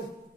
wabarakatuh.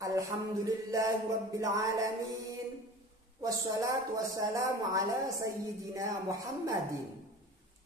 Alhamdulillahi rabbil alamin. Wassalatu wassalamu ala sayyidina Muhammadin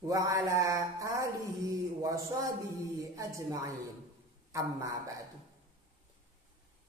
wa ala alihi wa sahbihi ajma'in. Amma ba'du.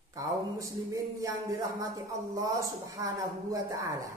Kaum muslimin yang dirahmati Allah subhanahu wa ta'ala,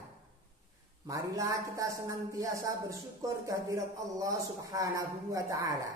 marilah kita senantiasa bersyukur kehadirat Allah subhanahu wa ta'ala,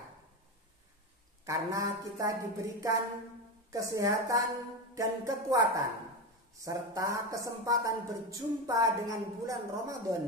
karena kita diberikan kesehatan dan kekuatan serta kesempatan berjumpa dengan bulan Ramadan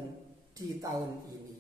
di tahun ini.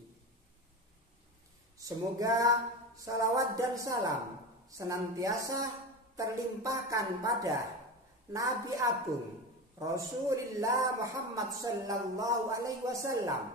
Semoga salawat dan salam senantiasa terlimpahkan pada Nabi Agung Rasulullah Muhammad sallallahu alaihi wasallam,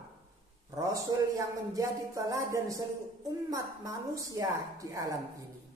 Rasul yang menjadi teladan seluruh umat manusia di alam ini.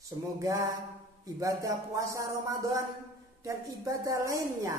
Semoga ibadah puasa Ramadan dan ibadah lainnya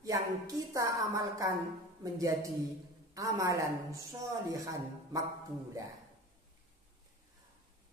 yang kita amalkan menjadi amalan sholihan makbulah.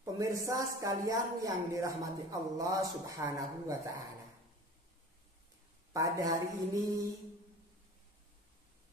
Pemirsa sekalian yang dirahmati Allah subhanahu wa ta'ala, pada hari ini,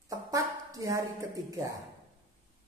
tepat di hari ketiga,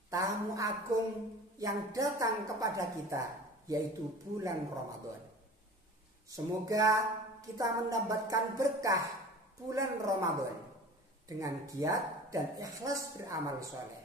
tamu agung yang datang kepada kita yaitu bulan Ramadan. Semoga kita mendapatkan berkah bulan Ramadan dengan giat dan ikhlas beramal soleh.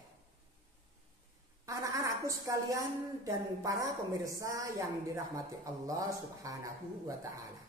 Anak-anakku sekalian dan para pemirsa yang dirahmati Allah subhanahu wa ta'ala,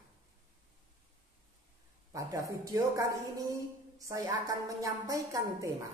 pada video kali ini saya akan menyampaikan tema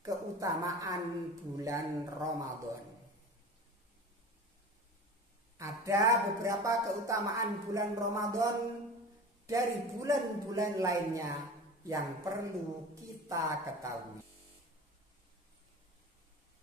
keutamaan bulan Ramadan. Ada beberapa keutamaan bulan Ramadan dari bulan-bulan lainnya yang perlu kita ketahui.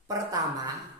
Pertama,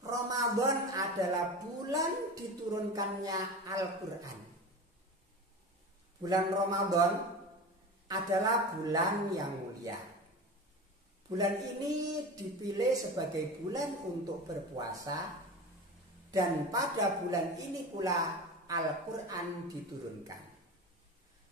Ramadan adalah bulan diturunkannya Al-Quran. Bulan Ramadan adalah bulan yang mulia. Bulan ini dipilih sebagai bulan untuk berpuasa, dan pada bulan ini pula Al-Quran diturunkan.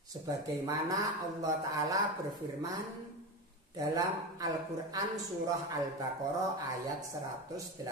Sebagaimana Allah Ta'ala berfirman dalam Al-Quran surah Al-Baqarah ayat 185.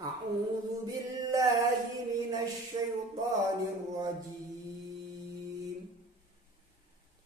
A'udzu billahi minasy syaithanir rajim.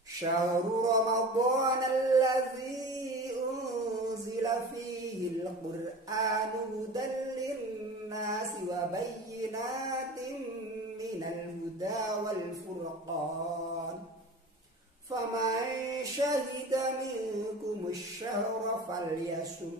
Syahrul Ramadan allazi unzila fihi al-Qur'anu hudan lin-nasi wa bayyinatin minal huda wal furqan. Faman syahida minkumusy syahra falyasum.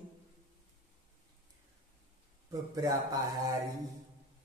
Beberapa hari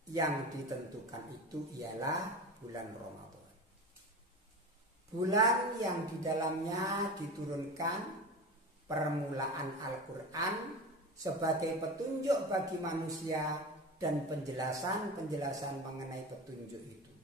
yang ditentukan itu ialah bulan Ramadan. Bulan yang di dalamnya diturunkan permulaan Al-Quran sebagai petunjuk bagi manusia dan penjelasan-penjelasan mengenai petunjuk itu,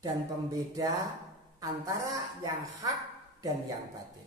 dan pembeda antara yang hak dan yang batil.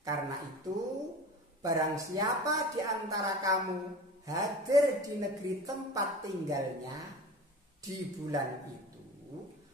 Karena itu, barang siapa di antara kamu hadir di negeri tempat tinggalnya di bulan itu,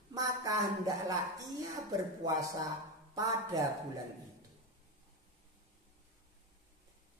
maka hendaklah ia berpuasa pada bulan itu.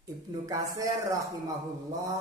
Ibnu Katsir rahimahullah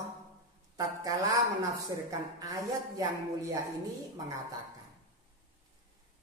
tatkala menafsirkan ayat yang mulia ini mengatakan,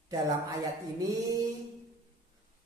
dalam ayat ini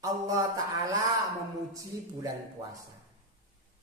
Allah Ta'ala memuji bulan puasa,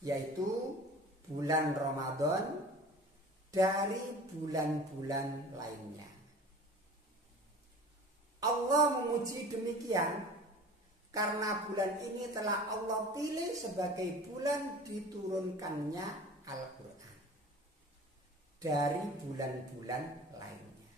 yaitu bulan Ramadan dari bulan-bulan lainnya. Allah memuji demikian karena bulan ini telah Allah pilih sebagai bulan diturunkannya Al-Quran dari bulan-bulan lainnya.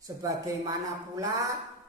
Sebagaimana pula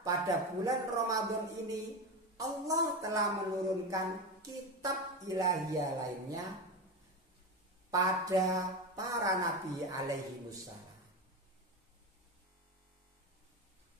pada bulan Ramadan ini Allah telah menurunkan kitab ilahiyah lainnya pada para nabi alaihi wassalam.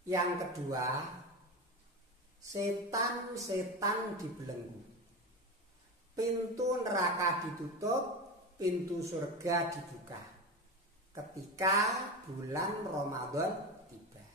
Yang kedua, setan-setan dibelenggu, pintu neraka ditutup, pintu surga dibuka ketika bulan Ramadan tiba.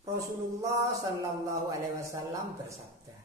Rasulullah Shallallahu Alaihi Wasallam bersabda,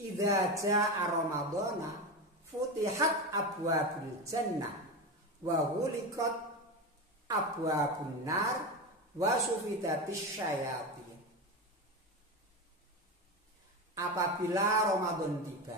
"Idza jaa Ramadana futihat abwabul jannah wa ghuliqat abwabun nar wa sufidatis syayatin." Apabila Ramadan tiba,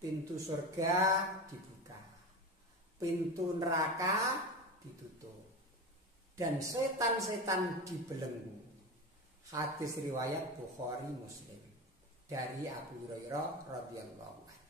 pintu surga dibuka, pintu neraka ditutup, dan setan-setan dibelenggu. Hadis riwayat Bukhari Muslim dari Abu Hurairah radhiyallahu anhu.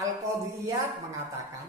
Al-Qadhiyat mengatakan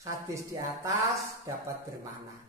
hadis di atas dapat bermakna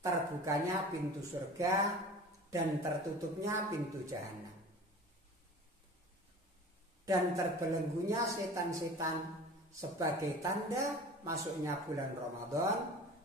terbukanya pintu surga dan tertutupnya pintu jahanam, dan terbelenggunya setan-setan sebagai tanda masuknya bulan Ramadan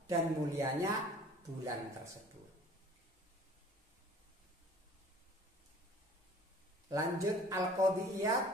dan mulianya bulan tersebut. Lanjut, Al-Qadhiyat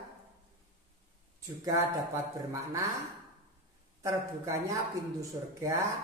juga dapat bermakna terbukanya pintu surga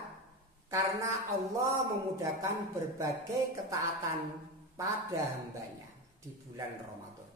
karena Allah memudahkan berbagai ketaatan pada hambanya di bulan Ramadan,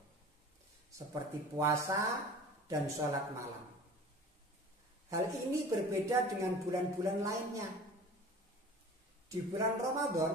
seperti puasa dan sholat malam. Hal ini berbeda dengan bulan-bulan lainnya. Di bulan Ramadan,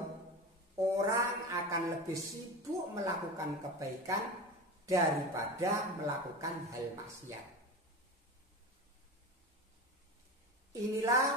orang akan lebih sibuk melakukan kebaikan daripada melakukan hal maksiat. Inilah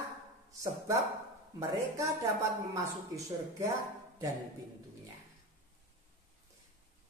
sebab mereka dapat memasuki surga dan pintunya.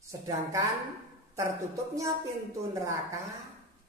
Sedangkan tertutupnya pintu neraka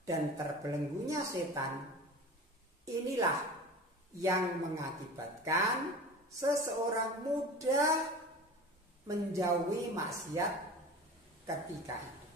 dan terbelenggunya setan, inilah yang mengakibatkan seseorang mudah menjauhi maksiat ketika itu.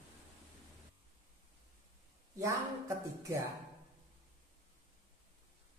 Yang ketiga,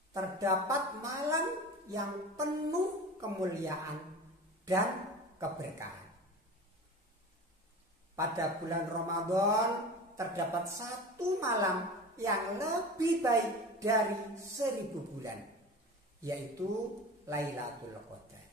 terdapat malam yang penuh kemuliaan dan keberkahan. Pada bulan Ramadan terdapat satu malam yang lebih baik dari 1000 bulan, yaitu Lailatul Qadar,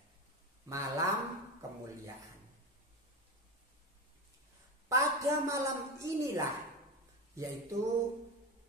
malam kemuliaan. Pada malam inilah, yaitu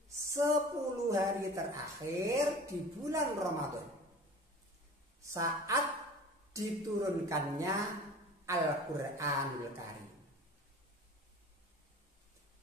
10 hari terakhir di bulan Ramadan, saat diturunkannya Al-Quranul Karim.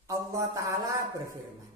Allah Ta'ala berfirman,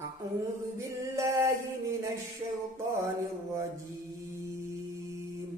A'udzu billahi minasy syaithanir rajim.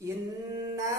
Inna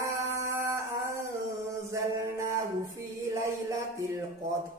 anzalnahu fi lailatul qadr.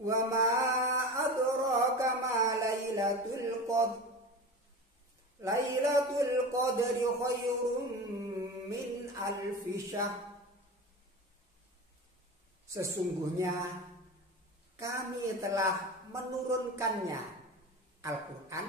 Wa ma adraka ma lailatul qadr. Lailatul qadri khairum min alfi syahr. Sesungguhnya kami telah menurunkannya Al-Quran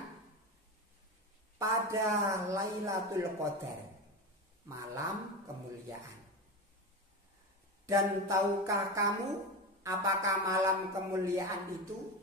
pada Lailatul Qadar, malam kemuliaan. Dan tahukah kamu apakah malam kemuliaan itu?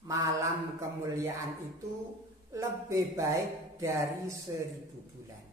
Malam kemuliaan itu lebih baik dari 1000 bulan.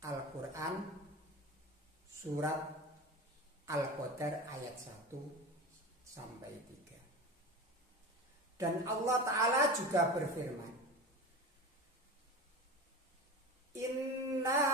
Al-Quran surat Al-Qadar ayat 1 sampai 3. Dan Allah Ta'ala juga berfirman, Inna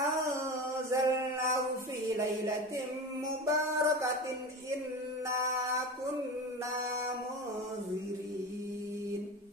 anzalnahu fi lailatin mubarakatin inna kunna munzirin.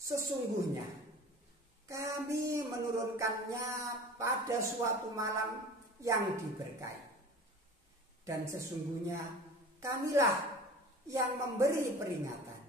Sesungguhnya kami menurunkannya pada suatu malam yang diberkahi. Dan sesungguhnya kamilah yang memberi peringatan.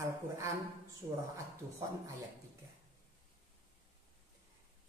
Al-Quran surah Ad-Dukhan ayat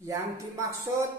3. Yang dimaksud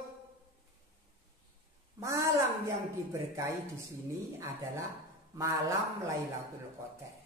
malam yang diberkahi di sini adalah malam Lailatul Qadar.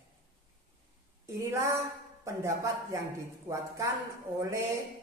Inilah pendapat yang dikuatkan oleh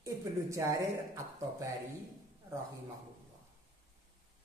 Ibnu Jarir At-Tabari rahimahullah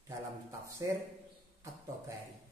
dalam tafsir At-Tabari.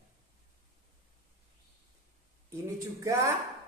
Ini juga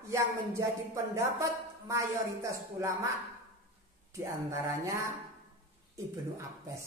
yang menjadi pendapat mayoritas ulama, di antaranya Ibnu Abbas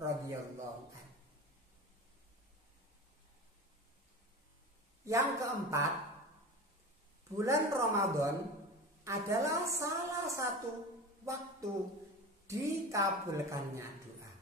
radhiyallahu anhu. Yang keempat, bulan Ramadan adalah salah satu waktu dikabulkannya doa.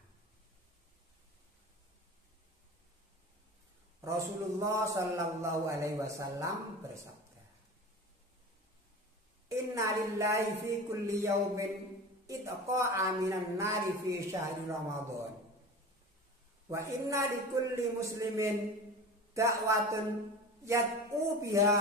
Rasulullah Shallallahu Alaihi Wasallam bersabda, Inna lillahi fi kulli yaumin itqa'a minan nari fi syahri Ramadan, wa inna li kulli muslimin da'watun yad'u biha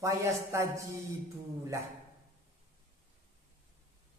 fayastajibulah.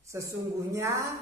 Sesungguhnya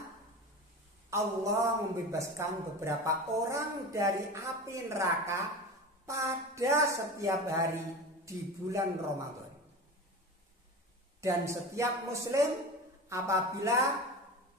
Allah membebaskan beberapa orang dari api neraka pada setiap hari di bulan Ramadan. Dan setiap muslim apabila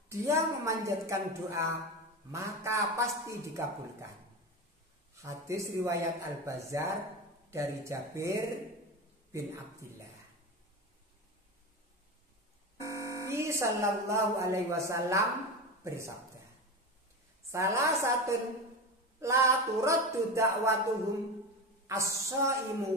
dia memanjatkan doa, maka pasti dikabulkan. Hadis riwayat Al-Bazzar dari Jabir bin Abdullah. Nabi Sallallahu Alaihi Wasallam bersabda, salah satu la turaddu da'watuhum as-shaimu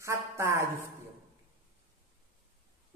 hatta yuftir,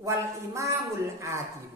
wal imamul adil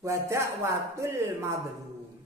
wa da'watul madlum.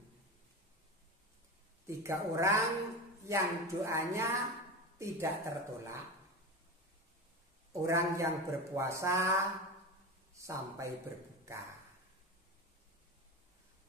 3 orang yang doanya tidak tertolak, orang yang berpuasa sampai berbuka,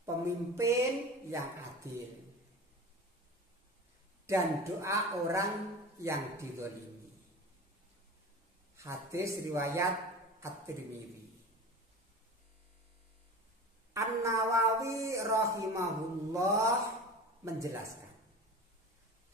pemimpin yang adil, dan doa orang yang dizalimi. Hadis riwayat At-Tirmidzi. An-Nawawi rahimahullah menjelaskan,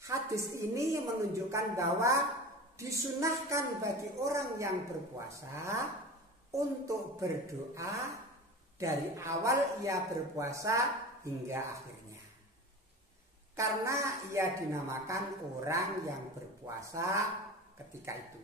hadis ini menunjukkan bahwa disunahkan bagi orang yang berpuasa untuk berdoa dari awal ia berpuasa hingga akhirnya, karena ia dinamakan orang yang berpuasa ketika itu.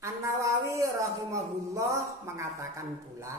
An-Nawawi rahimahullah mengatakan pula,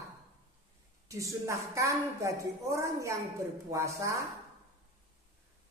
disunahkan bagi orang yang berpuasa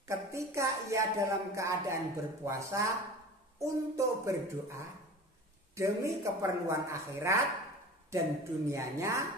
ketika ia dalam keadaan berpuasa untuk berdoa demi keperluan akhirat dan dunianya,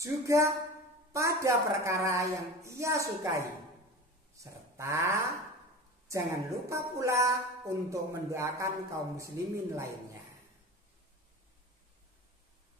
juga pada perkara yang ia sukai, serta jangan lupa pula untuk mendoakan kaum muslimin lainnya.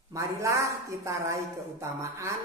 Marilah kita raih keutamaan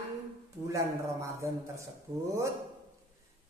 bulan Ramadan tersebut,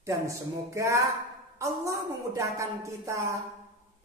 dan semoga Allah memudahkan kita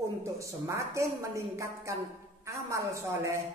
untuk semakin meningkatkan amal soleh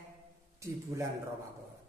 di bulan Ramadan.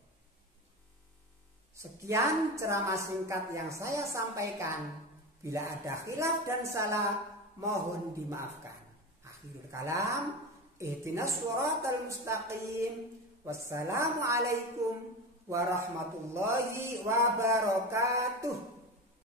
Sekian ceramah singkat yang saya sampaikan. Bila ada khilaf dan salah, mohon dimaafkan. Akhirul kalam, ihdinas shiratal mustaqim. Wassalamualaikum warahmatullahi wabarakatuh.